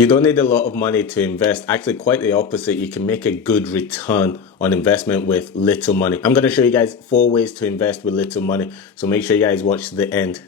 You don't need a lot of money to invest. Actually, quite the opposite. You can make a good return on investment with little money. I'm going to show you guys 4 ways to invest with little money. So make sure you guys watch to the end.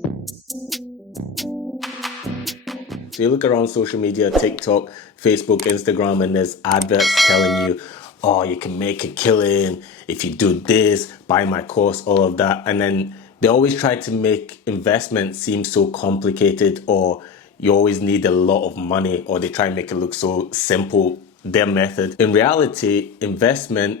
So you look around social media, TikTok, Facebook, Instagram, and there's adverts telling you, oh, you can make a killing if you do this, buy my course, all of that. And then they always try to make investment seem so complicated, or you always need a lot of money, or they try and make it look so simple, their method. In reality, investment,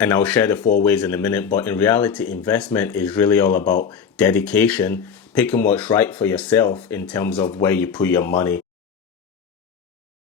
and I'll share the 4 ways in a minute, but in reality, investment is really all about dedication, picking what's right for yourself in terms of where you put your money.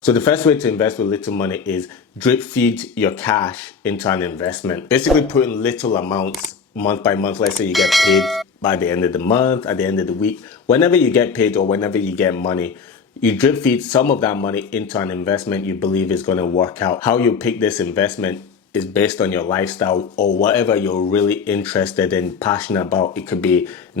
So the first way to invest with little money is drip feed your cash into an investment. Basically putting little amounts month by month. Let's say you get paid by the end of the month, at the end of the week, whenever you get paid or whenever you get money, you drip feed some of that money into an investment you believe is going to work out. How you pick this investment is based on your lifestyle or whatever you're really interested and passionate about. It could be in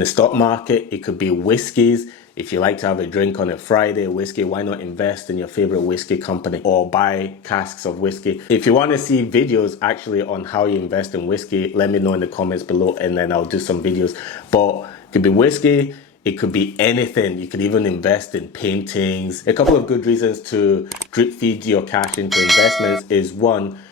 the stock market, it could be whiskeys. If you like to have a drink on a Friday, whiskey, why not invest in your favorite whiskey company or buy casks of whiskey? If you want to see videos actually on how you invest in whiskey, let me know in the comments below and then I'll do some videos. But it could be whiskey, it could be anything. You could even invest in paintings. A couple of good reasons to drip feed your cash into investments is, one,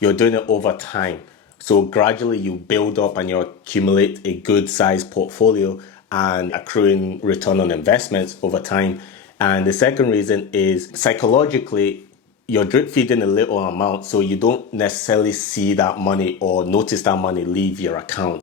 you're doing it over time. So gradually you build up and you accumulate a good sized portfolio and accruing return on investments over time. And the second reason is psychologically, you're drip feeding a little amount, so you don't necessarily see that money or notice that money leave your account.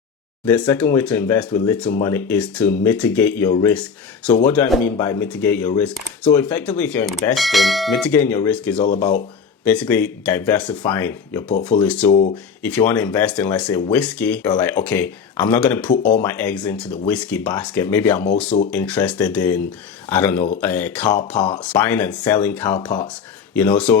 The second way to invest with little money is to mitigate your risk. So what do I mean by mitigate your risk? So effectively, if you're investing, mitigating your risk is all about basically diversifying your portfolio. So if you want to invest in, let's say, whiskey, you're like, okay, I'm not going to put all my eggs into the whiskey basket. Maybe I'm also interested in, I don't know, car parts, buying and selling car parts. So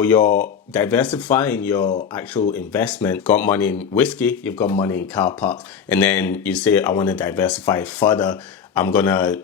you're diversifying your actual investment. Got money in whiskey, you've got money in car parts. And then you say, I want to diversify further. I'm going to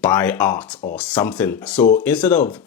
buy art or something. So instead of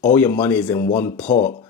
all your money is in one pot,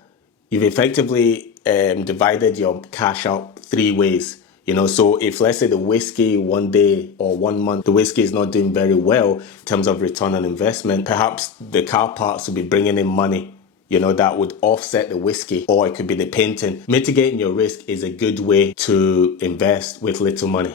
you've effectively divided your cash out 3 ways. So if, let's say, the whiskey one day or 1 month, the whiskey is not doing very well in terms of return on investment, perhaps the car parts will be bringing in money, that would offset the whiskey, or it could be the painting. Mitigating your risk is a good way to invest with little money.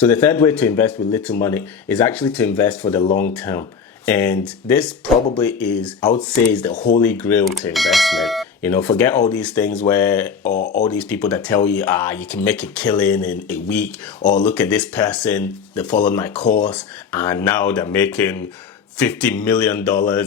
So the third way to invest with little money is actually to invest for the long term. And this probably is, I would say, is the holy grail to investment. Forget all these things or all these people that tell you, you can make a killing in a week, or look at this person, they followed my course and now they're making $50 million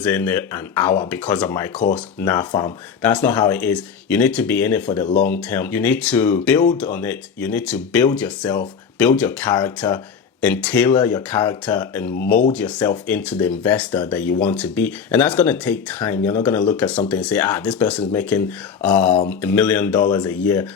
in an hour because of my course. Nah, fam, that's not how it is. You need to be in it for the long term. You need to build on it. You need to build yourself, build your character, and tailor your character and mold yourself into the investor that you want to be. And that's going to take time. You're not going to look at something and say, this person's making $1 million a year.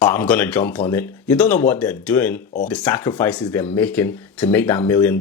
I'm going to jump on it. You don't know what they're doing or the sacrifices they're making to make that $1 million.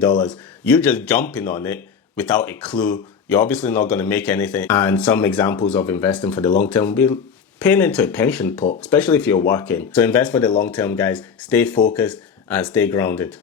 You're just jumping on it without a clue. You're obviously not going to make anything. And some examples of investing for the long term will be paying into a pension pot, especially if you're working. So invest for the long term, guys. Stay focused and stay grounded.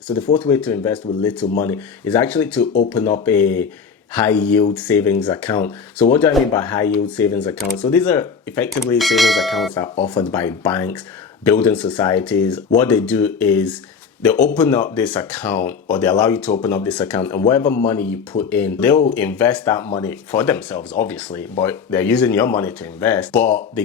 So the fourth way to invest with little money is actually to open up a high yield savings account. So what do I mean by high yield savings account? So these are effectively savings accounts that are offered by banks, building societies. What they do is they open up this account, or they allow you to open up this account, and whatever money you put in, they'll invest that money for themselves, obviously, but they're using your money to invest, but they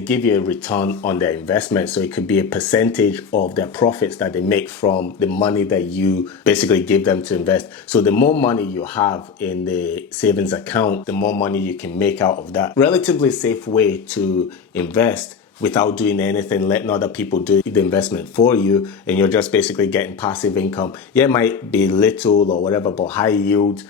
give you a return on their investment. So it could be a percentage of their profits that they make from the money that you basically give them to invest. So the more money you have in the savings account, the more money you can make out of that. Relatively safe way to invest without doing anything, letting other people do the investment for you, and you're just basically getting passive income. Yeah, it might be little or whatever, but high yield,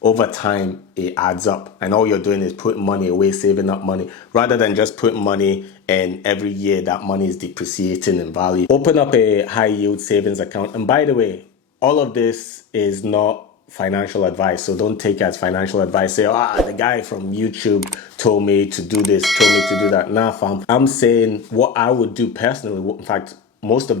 over time, it adds up. And all you're doing is putting money away, saving up money, rather than just putting money and every year that money is depreciating in value. Open up a high yield savings account. And by the way, all of this is not financial advice, so don't take it as financial advice. Say, the guy from YouTube told me to do this, told me to do that. Nah, fam. I'm saying what I would do personally. In fact, most of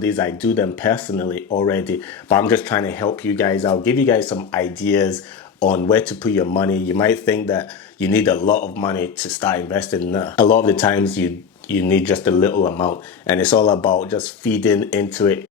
these I do them personally already, but I'm just trying to help you guys out, give you guys some ideas on where to put your money. You might think that you need a lot of money to start investing. Nah. A lot of the times you need just a little amount, and it's all about just feeding into it.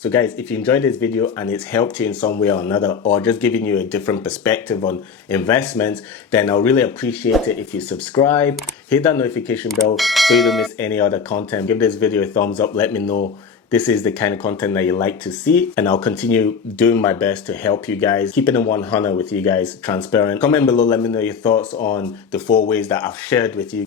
So guys, if you enjoyed this video and it's helped you in some way or another, or just giving you a different perspective on investments, then I'll really appreciate it if you subscribe, hit that notification bell so you don't miss any other content. Give this video a thumbs up, let me know this is the kind of content that you like to see, and I'll continue doing my best to help you guys, keeping it 100 with you guys, transparent. Comment below, let me know your thoughts on the 4 ways that I've shared with you.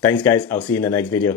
Thanks guys, I'll see you in the next video.